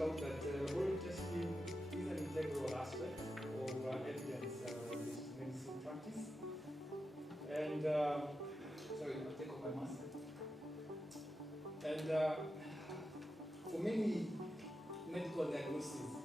out that laboratory testing is an integral aspect of evidence-based medicine practice. And sorry, I'll take off my mask. And for many medical diagnoses,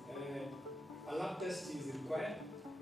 a lab test is required,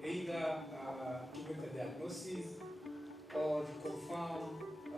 either to make a diagnosis or to confirm a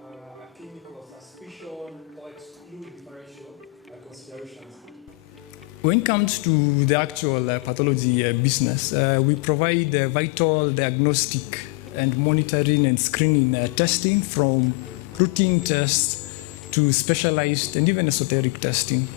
clinical suspicion or exclude differential considerations. When it comes to the actual pathology business, we provide vital diagnostic and monitoring and screening testing, from routine tests to specialized and even esoteric testing.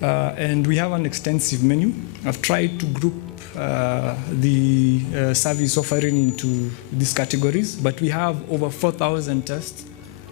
And we have an extensive menu. I've tried to group the service offering into these categories, but we have over 4,000 tests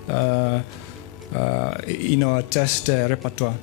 in our test repertoire.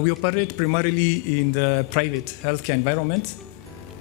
We operate primarily in the private healthcare environment,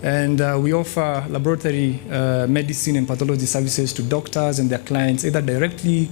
and we offer laboratory medicine and pathology services to doctors and their clients, either directly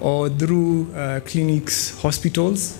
or through clinics, hospitals,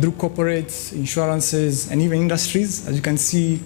through corporates, insurances, and even industries. As you can see,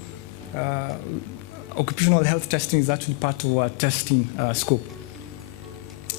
occupational health testing is actually part of our testing scope.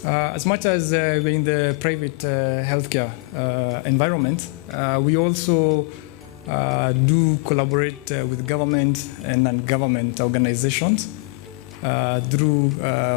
As much as we're in the private healthcare environment, we also do collaborate with government and non-government organizations through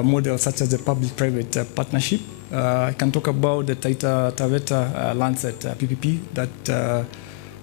models such as the public-private partnership. I can talk about the Taita Taveta Lancet PPP that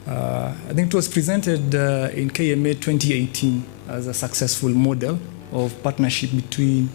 I think it was presented in KMA 2018 as a successful model of partnership between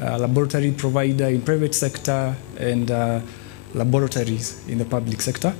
laboratory provider in private sector and laboratories in the public sector.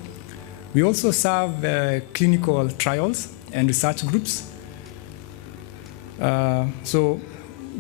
We also serve clinical trials and research groups. So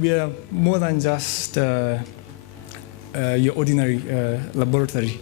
we are more than just your ordinary laboratory.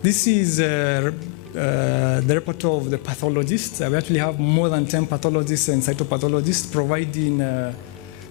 This is the repertoire of the pathologists. We actually have more than 10 pathologists and cytopathologists providing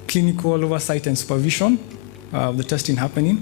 clinical oversight and supervision of the testing happening.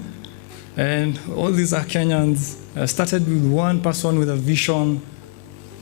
And all these are Kenyans. Started with one person with a vision,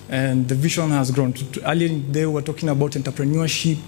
and the vision has grown. Earlier they were talking about entrepreneurship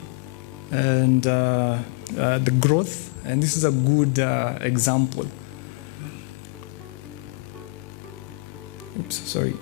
and the growth, and this is a good example. Oops, sorry.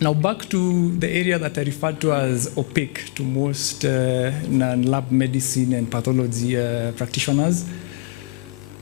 Now back to the area that I referred to as opaque to most non-lab medicine and pathology practitioners,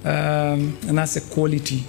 and that's a quality.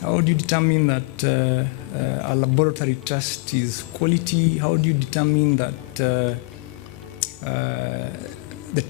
How do you determine that a laboratory test is quality? How do you determine that the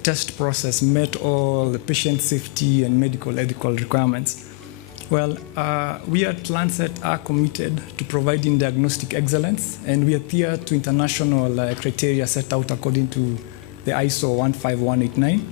test process met all the patient safety and medical ethical requirements? Well, we at Lancet are committed to providing diagnostic excellence, and we adhere to international criteria set out according to the ISO 15189.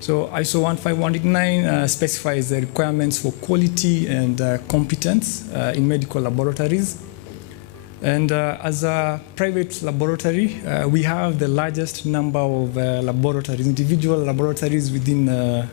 So ISO 15189 specifies the requirements for quality and competence in medical laboratories. And as a private laboratory, we have the largest number of laboratories, individual laboratories within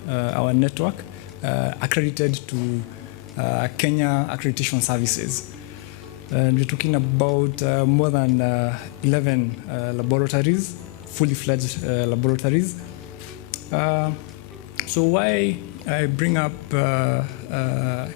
our network, accredited to Kenya Accreditation Services. And we're talking about more than 11 laboratories, fully fledged laboratories. So why I bring up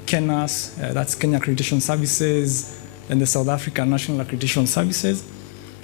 KENAS, that's Kenya Accreditation Services, and the South African National Accreditation Services,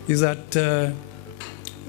is that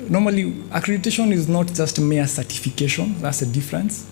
normally accreditation is not just mere certification. That's the difference.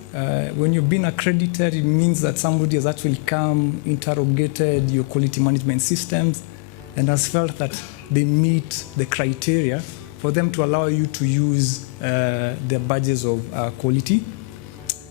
When you've been accredited, it means that somebody has actually come, interrogated your quality management systems, and has felt that they meet the criteria for them to allow you to use their badges of quality.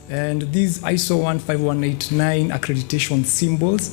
And these ISO 15189 accreditation symbols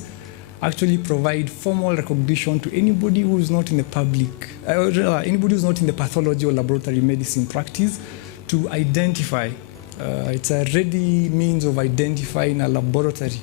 actually provide formal recognition to anybody who is not in the public, anybody who's not in the pathology or laboratory medicine practice, to identify. It's a ready means of identifying a laboratory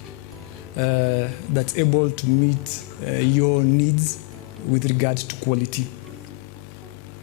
that's able to meet your needs with regard to quality,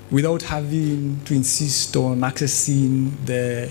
without having to insist on accessing the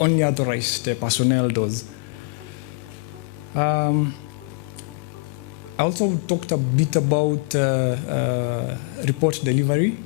only authorized personnel does. I also talked a bit about report delivery.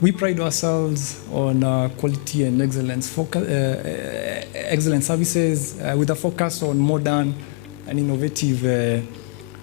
We pride ourselves on quality and excellent services with a focus on modern and innovative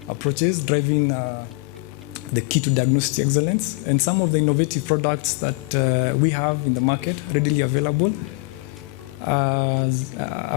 approaches, driving the key to diagnostic excellence. And some of the innovative products that we have in the market readily available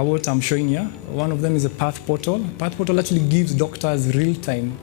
what I'm showing here. One of them is a Path Portal. Path Portal actually gives doctors real-time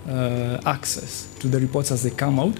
access to the reports as they come out.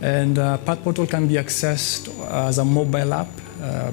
And Path Portal can be accessed as a mobile app,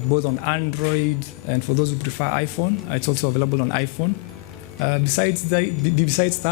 both on Android and for those who prefer iPhone. It's also available on iPhone. Besides that,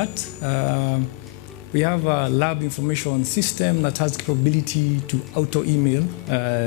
we have a lab information system that has the capability to auto-email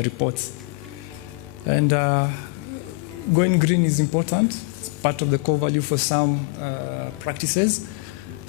reports. And going green is important. It's part of the core value for some practices.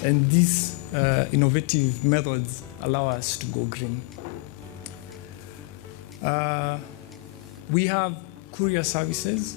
And these innovative methods allow us to go green. We have courier services,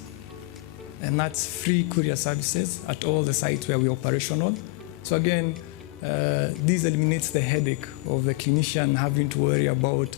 and that's free courier services at all the sites where we're operational. So again, this eliminates the headache of the clinician having to worry about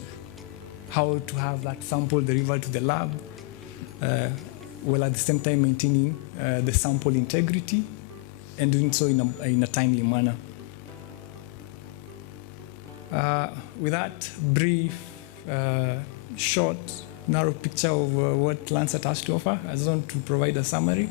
how to have that sample delivered to the lab, while at the same time maintaining the sample integrity and doing so in a timely manner. With that brief, short, narrow picture of what Lancet has to offer, I just want to provide a summary.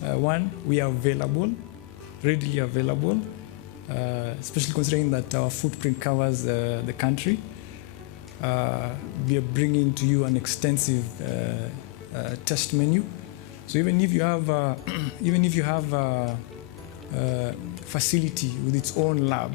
One, we are available, readily available, especially considering that our footprint covers the country. We are bringing to you an extensive test menu. So even if you have a facility with its own lab,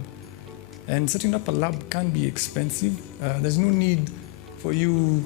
and setting up a lab can be expensive, there's no need for you,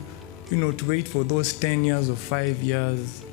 to wait for those 10 years or 5 years,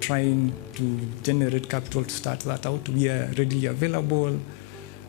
trying to generate capital to start that out. We are readily available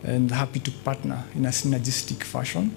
and happy to partner in a synergistic fashion.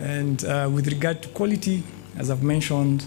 And with regard to quality, as I've mentioned,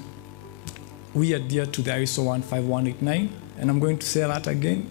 we adhere to the ISO 15189, and I'm going to say that again.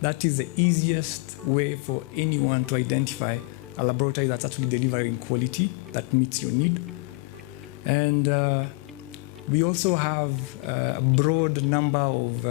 That is the easiest way for anyone to identify a laboratory that's actually delivering quality that meets your need. And we also have a broad number of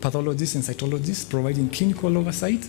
pathologists and cytologists providing clinical oversight.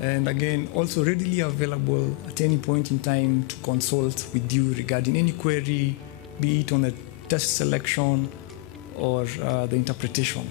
And again, also readily available at any point in time to consult with you regarding any query, be it on the test selection or the interpretation.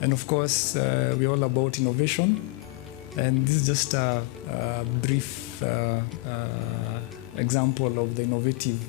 And of course, we're all about innovation. And this is just a brief example of the innovative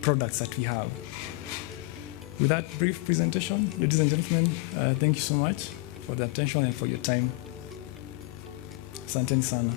products that we have. With that brief presentation, ladies and gentlemen, thank you so much for the attention and for your time. Asanteni sana.